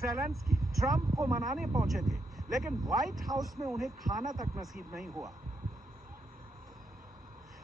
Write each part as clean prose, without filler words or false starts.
Zelensky Trump को मनाने पहुंचे थे, लेकिन व्हाइट हाउस में उन्हें खाना तक नसीब नहीं हुआ।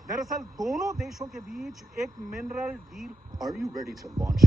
दरअसल दोनों देशों के बीच एक mineral deal. Are you ready to launch?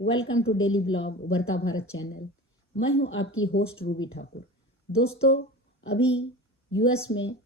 Welcome to daily blog Ubharta Bharat channel. मैं हूं आपकी होस्ट रूबी ठाकुर। दोस्तों, अभी यूएस में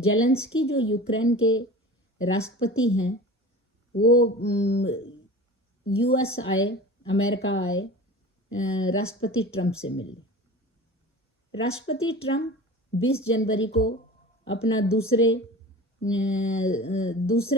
जेलेंस्की जो यूक्रेन के राष्ट्रपति हैं, वो यूएस आए, अमेरिका आए राष्ट्रपति ट्रंप से मिलने। राष्ट्रपति ट्रंप 20 जनवरी को अपना दूसरे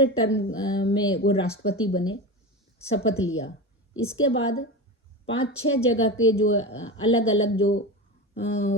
टर्म में वो राष्ट्रपति बने, शपथ लिया। इसके बाद 5-6 जगह के जो अलग अलग जो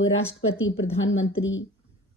राष्ट्रपति, प्रधानमंत्री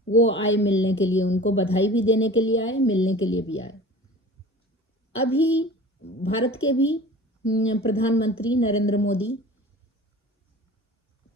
वो आए मिलने के लिए, उनको बधाई भी देने के लिए आए, मिलने के लिए भी आए। अभी भारत के भी प्रधानमंत्री नरेंद्र मोदी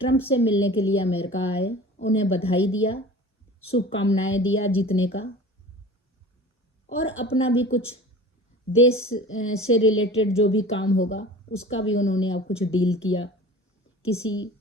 ट्रंप से मिलने के लिए अमेरिका आए, उन्हें बधाई दिया, शुभकामनाएं दिया जीतने का, और अपना भी कुछ देश से रिलेटेड जो भी काम होगा उसका भी उन्होंने अब कुछ डील किया, किसी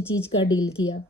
चीज़ का डील किया।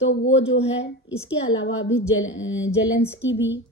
तो वो जो है, इसके अलावा भी जेलेंस्की भी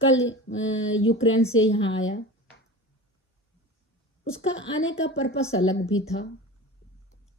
कल यूक्रेन से यहाँ आया। उसका आने का पर्पस अलग भी था।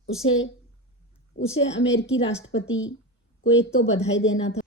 उसे अमेरिकी राष्ट्रपति को एक तो बधाई देना था।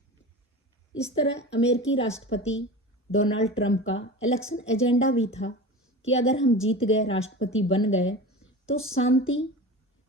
इस तरह अमेरिकी राष्ट्रपति डोनाल्ड ट्रंप का इलेक्शन एजेंडा भी था कि अगर हम जीत गए, राष्ट्रपति बन गए, तो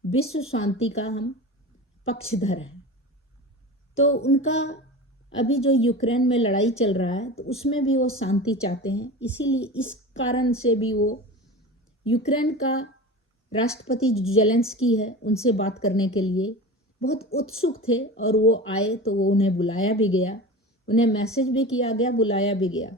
विश्व शांति का हम पक्षधर हैं। तो उनका अभी जो यूक्रेन में लड़ाई चल रहा है, तो उसमें भी वो शांति चाहते हैं। इसीलिए इस कारण से भी वो यूक्रेन का राष्ट्रपति जेलेंस्की है, उनसे बात करने के लिए बहुत उत्सुक थे, और वो आए तो वो उन्हें बुलाया भी गया, उन्हें मैसेज भी किया गया, बुलाया भी गया।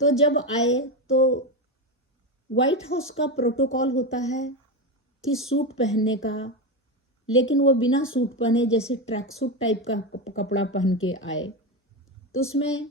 तो जब आए तो व्हाइट हाउस का प्रोटोकॉल होता है कि सूट पहनने का, लेकिन वो बिना सूट पहने जैसे ट्रैक सूट टाइप का कपड़ा पहन के आए। तो उसमें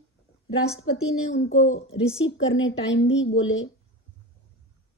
राष्ट्रपति ने उनको रिसीव करने टाइम भी बोले,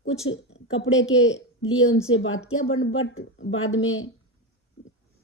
कुछ कपड़े के लिए उनसे बात किया, बट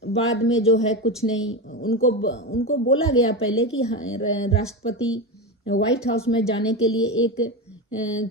बाद में जो है कुछ नहीं, उनको बोला गया पहले कि राष्ट्रपति व्हाइट हाउस में जाने के लिए एक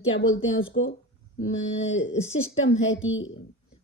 क्या बोलते हैं उसको, सिस्टम है कि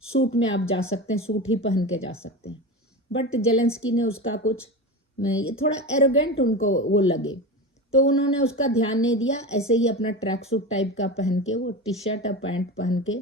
सूट में आप जा सकते हैं, सूट ही पहन के जा सकते हैं। बट जेलेंस्की ने उसका कुछ थोड़ा एरोगेंट उनको वो लगे, तो उन्होंने उसका ध्यान नहीं दिया। ऐसे ही अपना ट्रैक सूट टाइप का पहन के, वो टी शर्ट और पैंट पहन के,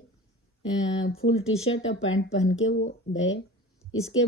फुल टी शर्ट और पैंट पहन के वो गए। इसके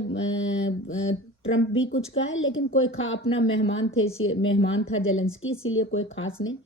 ट्रंप भी कुछ कहा है, लेकिन कोई अपना मेहमान था जेलेंस्की, इसीलिए कोई खास नहीं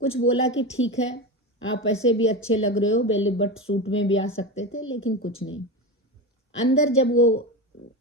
कुछ बोला कि ठीक है, आप ऐसे भी अच्छे लग रहे हो, बट सूट में भी आ सकते थे, लेकिन कुछ नहीं। अंदर जब वो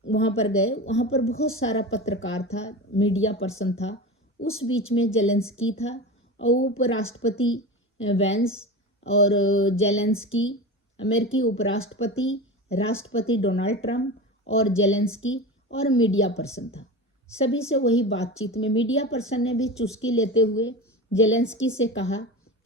वहाँ पर गए, वहाँ पर बहुत सारा पत्रकार था, मीडिया पर्सन था। उस बीच में जेलेंस्की था, और उपराष्ट्रपति वैंस और जेलेंस्की, अमेरिकी उपराष्ट्रपति, राष्ट्रपति डोनाल्ड ट्रंप और जेलेंस्की, और मीडिया पर्सन था। सभी से वही बातचीत में मीडिया पर्सन ने भी चुस्की लेते हुए जेलेंस्की से कहा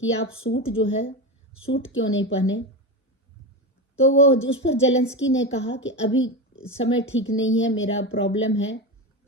कि आप सूट क्यों नहीं पहने। तो वो उस पर जेलेंस्की ने कहा कि अभी समय ठीक नहीं है, मेरा प्रॉब्लम है,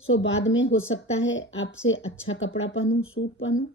सो बाद में हो सकता है आपसे अच्छा कपड़ा पहनूं, सूट पहनूं,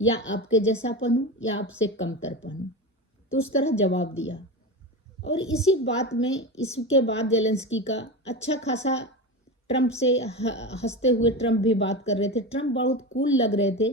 या आपके जैसा पहनूं, या आपसे कमतर पहनूं। तो उस तरह जवाब दिया। और इसी बात में इसके बाद जेलेंस्की का अच्छा खासा ट्रंप से हंसते हुए ट्रंप भी बात कर रहे थे। ट्रंप बहुत कूल लग रहे थे,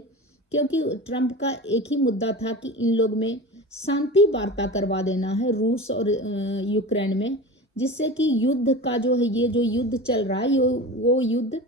क्योंकि ट्रंप का एक ही मुद्दा था कि इन लोग में शांति वार्ता करवा देना है, रूस और यूक्रेन में, जिससे कि युद्ध का जो है, ये जो युद्ध चल रहा है, वो युद्ध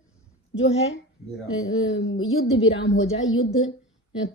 जो है युद्ध विराम हो जाए, युद्ध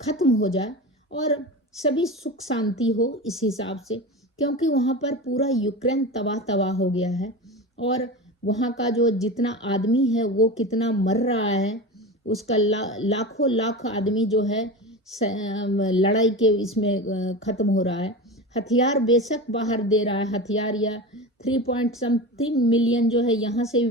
खत्म हो जाए, और सभी सुख शांति हो इस हिसाब से। क्योंकि वहाँ पर पूरा यूक्रेन तबाह हो गया है, और वहाँ का जो जितना आदमी है वो कितना मर रहा है, उसका लाखों लाख आदमी जो है लड़ाई के इसमें खत्म हो रहा है। हथियार बेशक बाहर दे रहा है, हथियार या 3 मिलियन जो है यहाँ से भी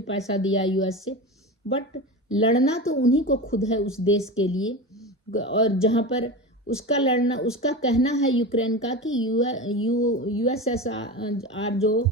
पैसा दिया यूएस से, बट लड़ना तो उन्हीं को खुद है उस देश के लिए। और जहाँ पर उसका लड़ना, उसका कहना है यूक्रेन का कि यूएसएसआर जो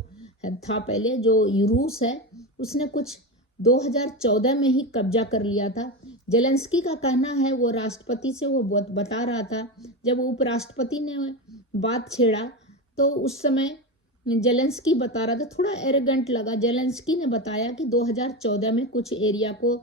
था पहले, जो रूस है, उसने कुछ 2014 में ही कब्जा कर लिया था। जेलेंस्की का कहना है, वो राष्ट्रपति से वो बता रहा था, जब उपराष्ट्रपति ने बात छेड़ा तो उस समय जेलेंस्की बता रहा था, थोड़ा एरोगेंट लगा। जेलेंस्की ने बताया कि 2014 में कुछ एरिया को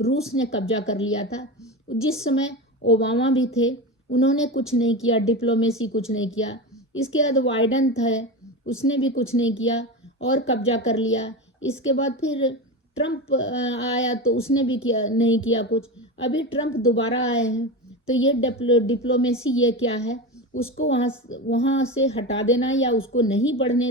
रूस ने कब्जा कर लिया था, जिस समय ओबामा भी थे, उन्होंने कुछ नहीं किया, डिप्लोमेसी कुछ नहीं किया। इसके बाद वाइडन था, उसने भी कुछ नहीं किया और कब्जा कर लिया। इसके बाद फिर ट्रंप आया तो उसने भी नहीं किया कुछ। अभी ट्रंप दोबारा आए हैं, तो ये डिप्लोमेसी ये क्या है, उसको वहाँ से हटा देना या उसको नहीं बढ़ने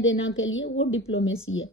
देना के लिए वो डिप्लोमेसी है।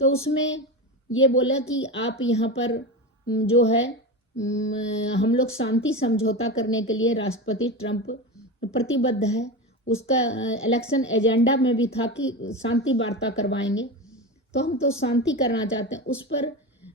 तो उसमें ये बोला कि आप यहाँ पर जो है हम लोग शांति समझौता करने के लिए राष्ट्रपति ट्रंप प्रतिबद्ध है। उसका इलेक्शन एजेंडा में भी था कि शांति वार्ता करवाएंगे, तो हम तो शांति करना चाहते हैं। उस पर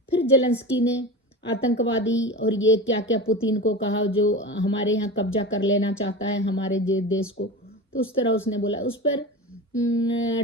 फिर जेलेंस्की ने आतंकवादी और ये क्या क्या पुतिन को कहा, जो हमारे यहाँ कब्जा कर लेना चाहता है हमारे देश को, तो उस तरह उसने बोला। उस पर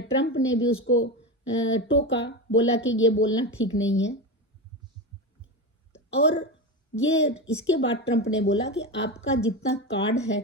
ट्रंप ने भी उसको टोका, बोला कि ये बोलना ठीक नहीं है। और ये इसके बाद ट्रंप ने बोला कि आपका जितना कार्ड है,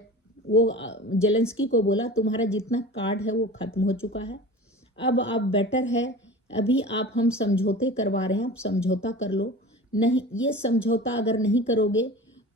वो जेलेंस्की को बोला तुम्हारा जितना कार्ड है वो खत्म हो चुका है, अब आप बेटर है, अभी आप हम समझौते करवा रहे हैं, आप समझौता कर लो। नहीं, ये समझौता अगर नहीं करोगे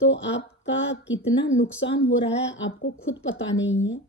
तो आपका कितना नुकसान हो रहा है आपको खुद पता नहीं है,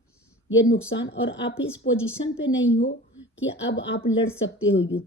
ये नुकसान, और आप इस पोजीशन पे नहीं हो कि अब आप लड़ सकते हो युद्ध।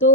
तो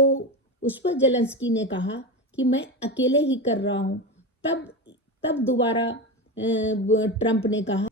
उस पर जेलेंस्की ने कहा कि मैं अकेले ही कर रहा हूँ। तब दोबारा ट्रंप ने कहा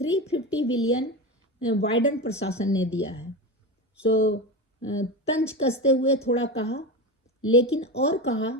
350 बिलियन बाइडेन प्रशासन ने दिया है। सो तंज कसते हुए थोड़ा कहा, लेकिन और कहा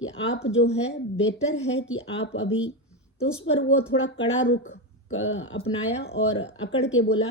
कि आप जो है बेटर है कि आप अभी, तो उस पर वो थोड़ा कड़ा रुख अपनाया और अकड़ के बोला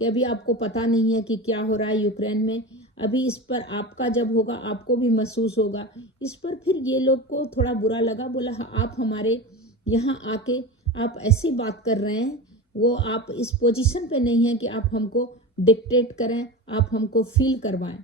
कि अभी आपको पता नहीं है कि क्या हो रहा है यूक्रेन में, अभी इस पर आपका जब होगा आपको भी महसूस होगा। इस पर फिर ये लोग को थोड़ा बुरा लगा, बोला आप हमारे यहाँ आके आप ऐसी बात कर रहे हैं, वो आप इस पोजीशन पे नहीं है कि आप हमको डिक्टेट करें, आप हमको फील करवाएं।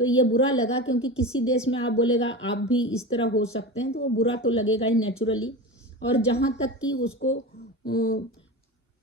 तो ये बुरा लगा, क्योंकि किसी देश में आप बोलेगा आप भी इस तरह हो सकते हैं, तो वो बुरा तो लगेगा ही नेचुरली। और जहाँ तक कि उसको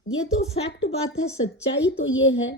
ये तो फैक्ट बात है, सच्चाई तो ये है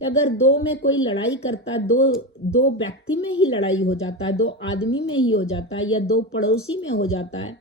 कि अगर दो में कोई लड़ाई करता है, दो व्यक्ति में ही लड़ाई हो जाता है, दो आदमी में ही हो जाता है, या दो पड़ोसी में हो जाता है,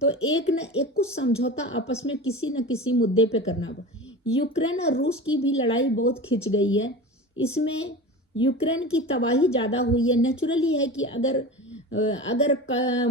तो एक न एक कुछ समझौता आपस में किसी न किसी मुद्दे पे करना होगा। यूक्रेन और रूस की भी लड़ाई बहुत खिंच गई है, इसमें यूक्रेन की तबाही ज़्यादा हुई है। नेचुरली है कि अगर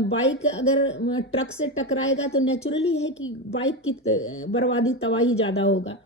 बाइक अगर ट्रक से टकराएगा तो नेचुरली है कि बाइक की बर्बादी तबाही ज़्यादा होगा।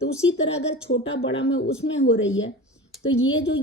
तो उसी तरह अगर छोटा बड़ा में उसमें हो रही है, तो ये जो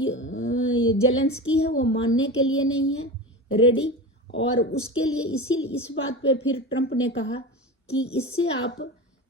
जेलेंस्की है वो मानने के लिए नहीं है रेडी, और उसके लिए इस बात पे फिर ट्रंप ने कहा कि इससे आप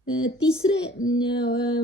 तीसरे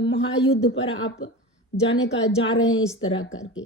महायुद्ध पर आप जा रहे हैं इस तरह करके,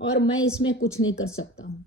और मैं इसमें कुछ नहीं कर सकता हूँ।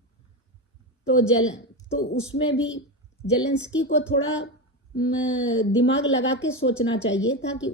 तो उसमें भी जेलेंस्की को थोड़ा दिमाग लगा के सोचना चाहिए था कि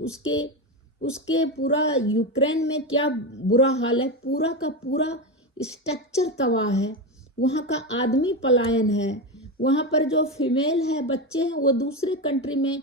उसके पूरा यूक्रेन में क्या बुरा हाल है, पूरा का पूरा स्ट्रक्चर तबाह है, वहाँ का आदमी पलायन है, वहाँ पर जो फीमेल है, बच्चे हैं, वो दूसरे कंट्री में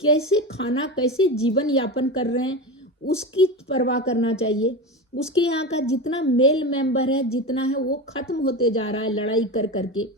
कैसे खाना कैसे जीवन यापन कर रहे हैं उसकी परवाह करना चाहिए। उसके यहाँ का जितना मेल मेंबर है जितना है वो खत्म होते जा रहा है लड़ाई कर करके।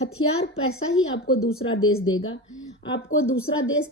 हथियार पैसा ही आपको दूसरा देश देगा, आपको दूसरा देश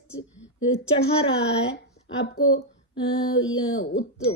चढ़ा रहा है, आपको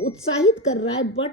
उत्साहित कर रहा है, बट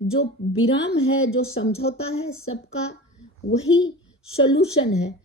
जो विराम है, जो समझौता है, सबका वही सॉल्यूशन है।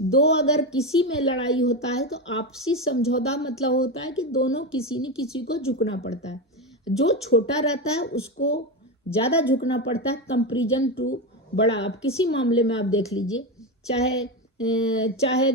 दो अगर किसी में लड़ाई होता है तो आपसी समझौता मतलब होता है कि दोनों किसी न किसी को झुकना पड़ता है। जो छोटा रहता है उसको ज़्यादा झुकना पड़ता है कंपैरिजन टू बड़ा। अब किसी मामले में आप देख लीजिए, चाहे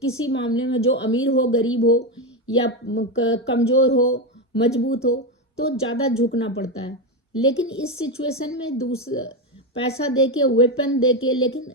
किसी मामले में जो अमीर हो, गरीब हो, या कमज़ोर हो, मजबूत हो, तो ज़्यादा झुकना पड़ता है। लेकिन इस सिचुएशन में दूसरा पैसा देके, वेपन देके, लेकिन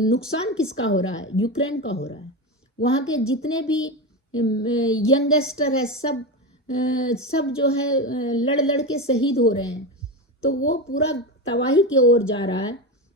नुकसान किसका हो रहा है? यूक्रेन का हो रहा है। वहाँ के जितने भी यंगस्टर है, सब जो है लड़ लड़ के शहीद हो रहे हैं, तो वो पूरा तबाही की ओर जा रहा है।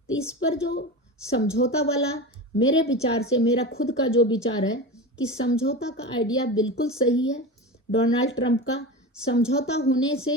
तो इस पर जो समझौता वाला, मेरे विचार से, मेरा खुद का जो विचार है कि समझौता का आइडिया बिल्कुल सही है डोनाल्ड ट्रंप का। समझौता होने से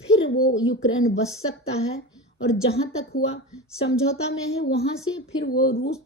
फिर वो यूक्रेन बच सकता है, और जहाँ तक हुआ समझौता में है वहाँ से फिर वो रूस,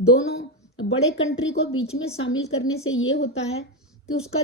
दोनों बड़े कंट्री को बीच में शामिल करने से ये होता है कि उसका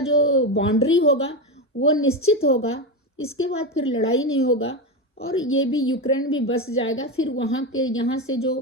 जो बाउंड्री होगा वो निश्चित होगा। इसके बाद फिर लड़ाई नहीं होगा, और ये भी यूक्रेन भी बस जाएगा। फिर वहाँ के यहाँ से जो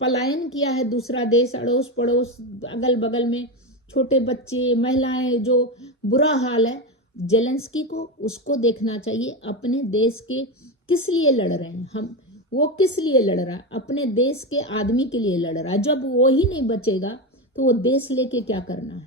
पलायन किया है दूसरा देश, अड़ोस पड़ोस अगल बगल में छोटे बच्चे, महिलाएं, जो बुरा हाल है, जेलेंस्की को उसको देखना चाहिए। अपने देश के किस लिए लड़ रहे हैं वो किस लिए लड़ रहा है? अपने देश के आदमी के लिए लड़ रहा है। जब वो ही नहीं बचेगा तो वो देश लेके क्या करना है?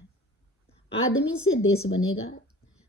आदमी से देश बनेगा।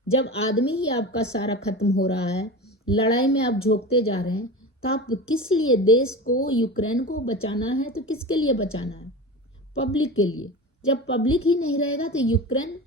जब आदमी ही आपका सारा खत्म हो रहा है, लड़ाई में आप झोंकते जा रहे हैं, तो आप किस लिए देश को, यूक्रेन को बचाना है तो किसके लिए बचाना है? पब्लिक के लिए। जब पब्लिक ही नहीं रहेगा तो यूक्रेन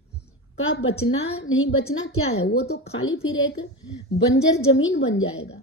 का बचना नहीं बचना क्या है? वो तो खाली फिर एक बंजर जमीन बन जाएगा,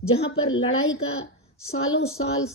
जहां पर लड़ाई का सालों साल,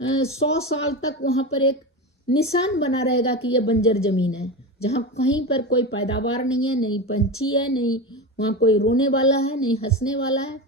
100 साल तक वहां पर एक निशान बना रहेगा कि यह बंजर जमीन है, जहां कहीं पर कोई पैदावार नहीं है, नहीं पंछी है, नहीं वहां कोई रोने वाला है, नहीं हंसने वाला है,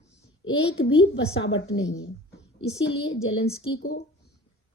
एक भी बसावट नहीं है। इसीलिए जेलेंस्की को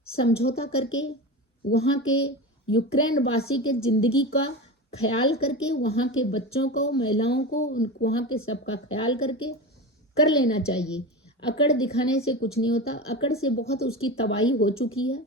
समझौता करके वहां के यूक्रेन वासी के जिंदगी का ख्याल करके, वहां के बच्चों को, महिलाओं को, वहां के सबका ख्याल करके कर लेना चाहिए। अकड़ दिखाने से कुछ नहीं होता। अकड़ से बहुत उसकी तबाही हो चुकी है।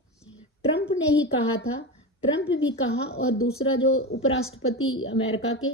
ट्रंप ने ही कहा था, ट्रंप भी कहा, और दूसरा जो उपराष्ट्रपति अमेरिका के,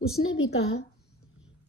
उसने भी कहा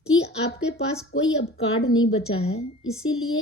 कि आपके पास कोई अब कार्ड नहीं बचा है, इसीलिए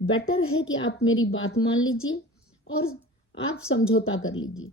बेटर है कि आप मेरी बात मान लीजिए और आप समझौता कर लीजिए।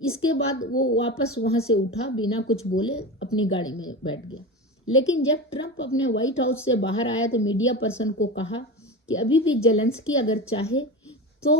इसके बाद वो वापस वहां से उठा, बिना कुछ बोले अपनी गाड़ी में बैठ गया। लेकिन जब ट्रंप अपने व्हाइट हाउस से बाहर आया तो मीडिया पर्सन को कहा कि अभी भी जेलेंस्की अगर चाहे तो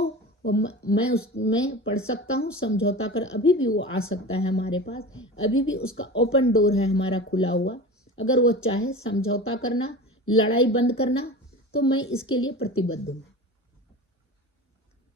मैं उसमें पढ़ सकता हूँ, समझौता कर अभी भी वो आ सकता है हमारे पास, अभी भी उसका ओपन डोर है हमारा खुला हुआ। अगर वो चाहे समझौता करना, लड़ाई बंद करना, तो मैं इसके लिए प्रतिबद्ध हूँ।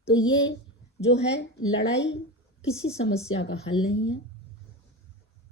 तो ये जो है लड़ाई किसी समस्या का हल नहीं है,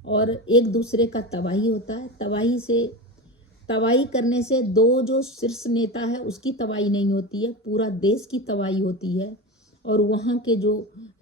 और एक दूसरे का तबाही होता है। तबाही करने से दो जो शीर्ष नेता है उसकी तबाही नहीं होती है, पूरा देश की तबाही होती है, और वहाँ के जो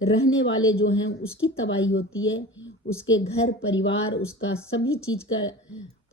रहने वाले जो हैं उसकी तबाही होती है। उसके घर परिवार, उसका सभी चीज का,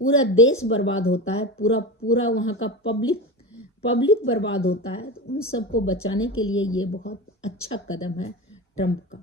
पूरा देश बर्बाद होता है, पूरा वहाँ का पब्लिक बर्बाद होता है। तो उन सबको बचाने के लिए ये बहुत अच्छा कदम है ट्रंप का।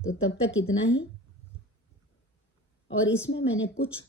तो तब तक इतना ही। और इसमें मैंने कुछ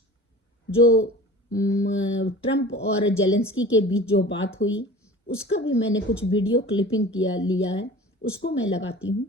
जो ट्रंप और जेलेंस्की के बीच जो बात हुई उसका भी मैंने कुछ वीडियो क्लिपिंग लिया है, उसको मैं लगाती हूँ,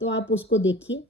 तो आप उसको देखिए।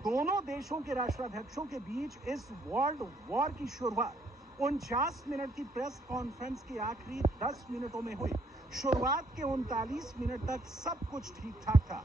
दोनों देशों के राष्ट्राध्यक्षों के बीच इस वर्ल्ड वॉर की शुरुआत 49 मिनट की प्रेस कॉन्फ्रेंस के आखिरी 10 मिनटों में हुई। शुरुआत के 39 मिनट तक सब कुछ ठीक ठाक था।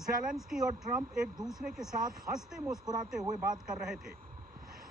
जेलेंस्की और ट्रंप एक दूसरे के साथ हंसते मुस्कुराते हुए बात कर रहे थे।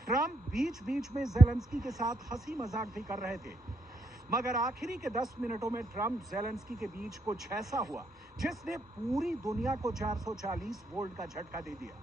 ट्रंप बीच बीच में जेलेंस्की के साथ हंसी मजाक भी कर रहे थे। मगर आखिरी के 10 मिनटों में ट्रंप जेलेंस्की के बीच कुछ ऐसा हुआ जिसने पूरी दुनिया को 440 वोल्ट का झटका दे दिया।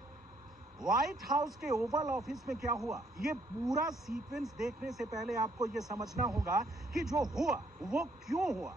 व्हाइट हाउस के ओवल ऑफिस में क्या हुआ, ये पूरा सीक्वेंस देखने से पहले आपको ये समझना होगा कि जो हुआ वो क्यों हुआ।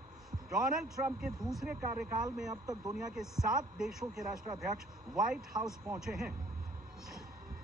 डोनाल्ड ट्रंप के दूसरे कार्यकाल में अब तक दुनिया के 7 देशों के राष्ट्राध्यक्ष व्हाइट हाउस पहुंचे हैं।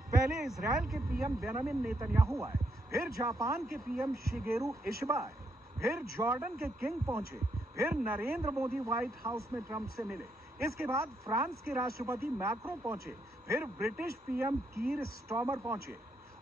पहले इजराइल के पीएम बेंजामिन नेतन्याहू आए, फिर जापान के पीएम शिगेरू इशिबा आए, फिर जॉर्डन के किंग पहुंचे, फिर नरेंद्र मोदी व्हाइट हाउस में ट्रंप से मिले। इसके बाद फ्रांस के राष्ट्रपति मैक्रो पहुंचे, फिर ब्रिटिश पीएम कीर स्टार्मर पहुंचे,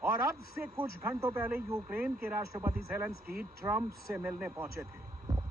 और अब से कुछ घंटों पहले यूक्रेन के राष्ट्रपति जेलेंस्की ट्रंप से मिलने पहुंचे थे।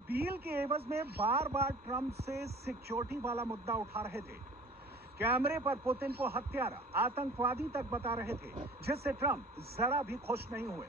डील के एवज में बार बार ट्रंप से सिक्योरिटी वाला मुद्दा उठा रहे थे। कैमरे पर पुतिन को हत्यारा, आतंकवादी तक बता रहे थे, जिससे ट्रंप जरा भी खुश नहीं हुए।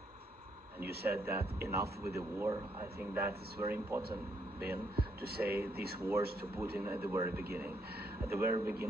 And you said that enough with the war. I think that is very important, Ben, to say these words to Putin at the very beginning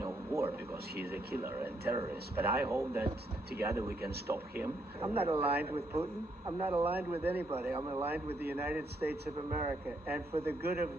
of war, because he's a killer and terrorist. But I hope that together we can stop him. I'm not aligned with Putin. I'm not aligned with anybody. I'm aligned with the United States of America. And for the good of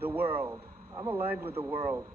the world, I'm aligned with the world.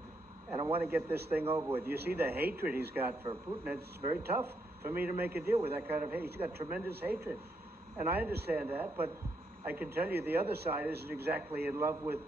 And I want to get this thing over with. You see the hatred he's got for Putin. It's very tough for me to make a deal with that kind of hate. He's got tremendous hatred. And I understand that, but I can tell you the other side isn't exactly in love with,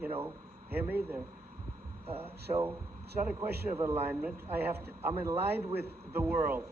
him either. So it's not a question of alignment. I'm aligned with the world.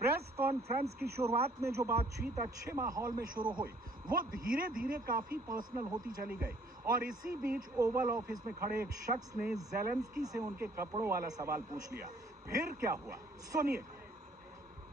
Press conference की शुरुआत में जो बातचीत अच्छे माहौल में शुरू हुई, वो धीरे धीरे काफी पर्सनल होती चली गई। और इसी बीच ओवल ऑफिस में खड़े एक शख्स ने ज़ेलेंस्की से उनके कपड़ों वाला सवाल पूछ लिया। फिर क्या हुआ, सुनिए।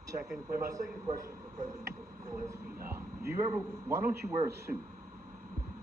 My second question for President Zelensky. Why don't you wear a suit?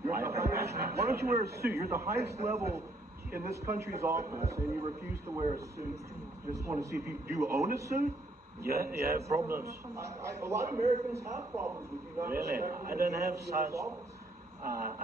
Why don't you wear a suit? You're at the highest level in this country's office, and you refuse to wear a suit. Just want to see if do you own a suit? Yeah, you have problems. A lot of Americans have problems with you not Really? respecting I don't have the such. office.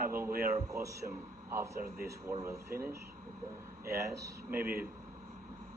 I will wear a costume after this war will finish. Okay. Yes, maybe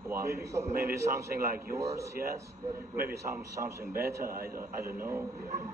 one, Maybe something like like yours. Yes, maybe something better. I don't know.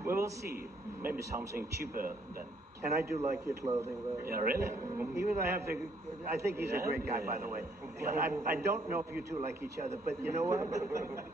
We will see. Maybe something cheaper than. And I do like your clothing, though. Yeah, really? Even though I think he's a great guy, by the way. But I don't know if you two like each other, but you know what?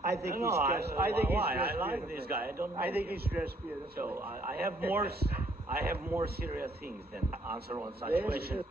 I think he's dressed. I think he's why? dressed I like beautifully. this guy. I don't know I think him. he's dressed beautifully. So I have more serious things than answer on such Yes, questions.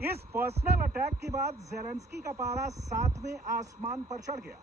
इस personal attack के बाद Zelensky का पारा 7वें आसमान पर चढ़ गया।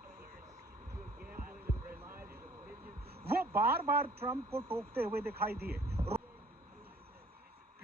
वो बार बार ट्रंप को टोकते हुए दिखाई दिए।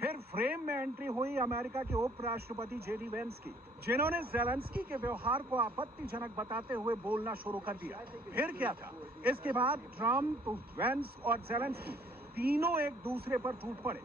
फिर फ्रेम में एंट्री हुई अमेरिका के उपराष्ट्रपति जेडी वेंस की, जिन्होंने ज़ेलेंस्की के व्यवहार को आपत्तिजनक बताते हुए बोलना शुरू कर दिया। फिर क्या था? इसके बाद ट्रंप, वेंस और ज़ेलेंस्की तीनों एक दूसरे पर टूट पड़े।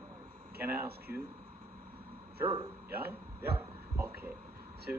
Can I ask you? Sure. Yeah? Yeah. Okay. So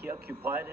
he occupied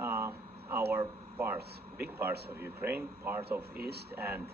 our parts, big parts of Ukraine, part of East and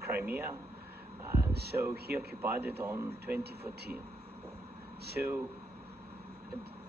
Crimea. So he occupied it on 2014. So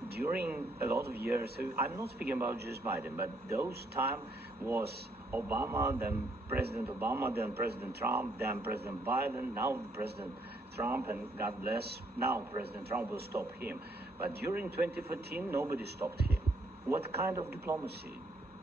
during a lot of years, so I'm not speaking about just Biden, but those time was Obama, then President Obama, then President Trump, then President Biden, now President Trump, and God bless, now President Trump will stop him. But during 2014, nobody stopped him. What kind of diplomacy,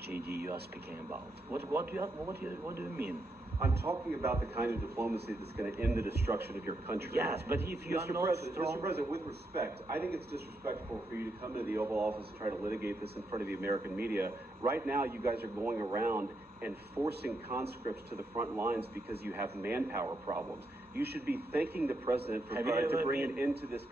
JD, you are speaking about? What do you mean? I'm talking about the kind of diplomacy that's going to end the destruction of your country. Yes, but if you are not strong... Mr. President, with respect, I think it's disrespectful for you to come into the Oval Office and try to litigate this in front of the American media. Right now, you guys are going around and forcing conscripts to the front lines because you have manpower problems. You should be thanking the President for trying to bring an end to this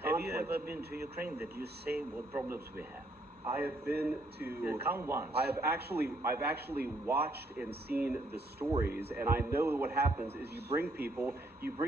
conflict. Have you ever been to Ukraine that you say what problems we have? I have been to. Come once. I've actually watched and seen the stories, and I know what happens is you bring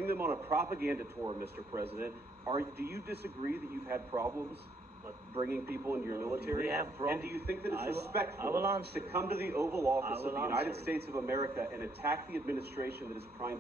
them on a propaganda tour, Mr. President. Do you disagree that you've had problems bringing people into your military? We have problems. And do you think that it's respectful to come to the Oval Office of the United States of America and attack the administration that is trying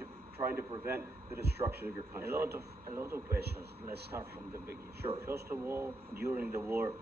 to prevent the destruction of your country? A lot of questions. Let's start from the beginning. Sure. First of all, during the war,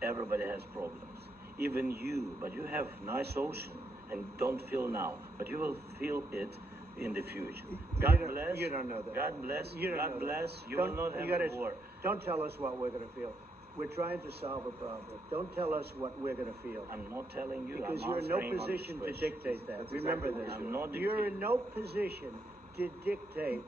everybody has problems, even you, but you have nice ocean and don't feel now, but you will feel it in the future. God bless. You don't know that. God bless. You don't God know bless. that. You will not have a war. Don't tell us what we're going to feel. We're trying to solve a problem. Don't tell us what we're going to feel. I'm not telling you. Because I'm you're in no answering on this position to question. dictate that. That's Remember exactly this. what I'm not You're dictating. in no position to dictate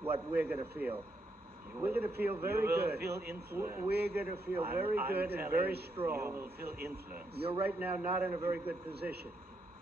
what we're going to feel. We're going to feel very good. You will feel influence. We're going to feel very good and very strong. You will feel influence. You're right now not in a very good position.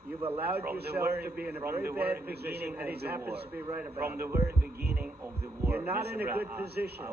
You've allowed yourself to be in a very bad position, and he happens to be right about it. From the very beginning of the war. You're not in a good position.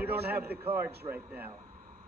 You don't have the cards right now.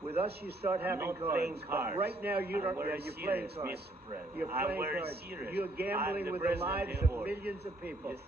With us, you start having not cards. playing cards. But right now, you don't. very Yeah, you're playing serious, cards. Mr. President. You're I'm playing very cards. serious. You're I'm gambling the with the president lives in of war. millions of people. Yes.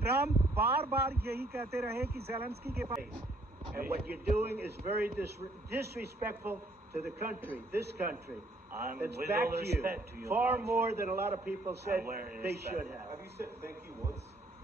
Trump बार बार यही कहते रहे कि Zelensky के पास And what you're doing is very disrespectful to the country, this country. I'm That's with back all to you. respect to your Far country. more than a lot of people said Very they respect. should have. Have you said thank you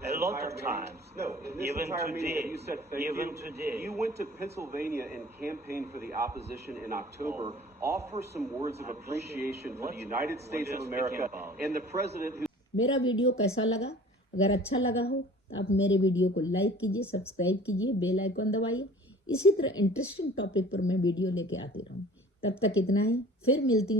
A lot of times. No, in this Even entire meeting, today. you said thank Even you. today. You went to Pennsylvania and campaigned for the opposition in October. Offer some words of appreciation for the United States of America and the president who मेरा video कैसा लगा? अगर अच्छा लगा हो तो आप मेरे वीडियो को लाइक कीजिए, सब्सक्राइब कीजिए, बेल आइकन दबाइए। इसी तरह इंटरेस्टिंग टॉपिक पर मैं वीडियो लेके आती रहूँ। तब तक इतना ही, फिर मिलती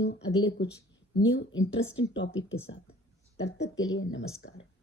हूँ अगले कुछ न्यू इंटरेस्टिंग टॉपिक के साथ। तब तक के लिए नमस्कार।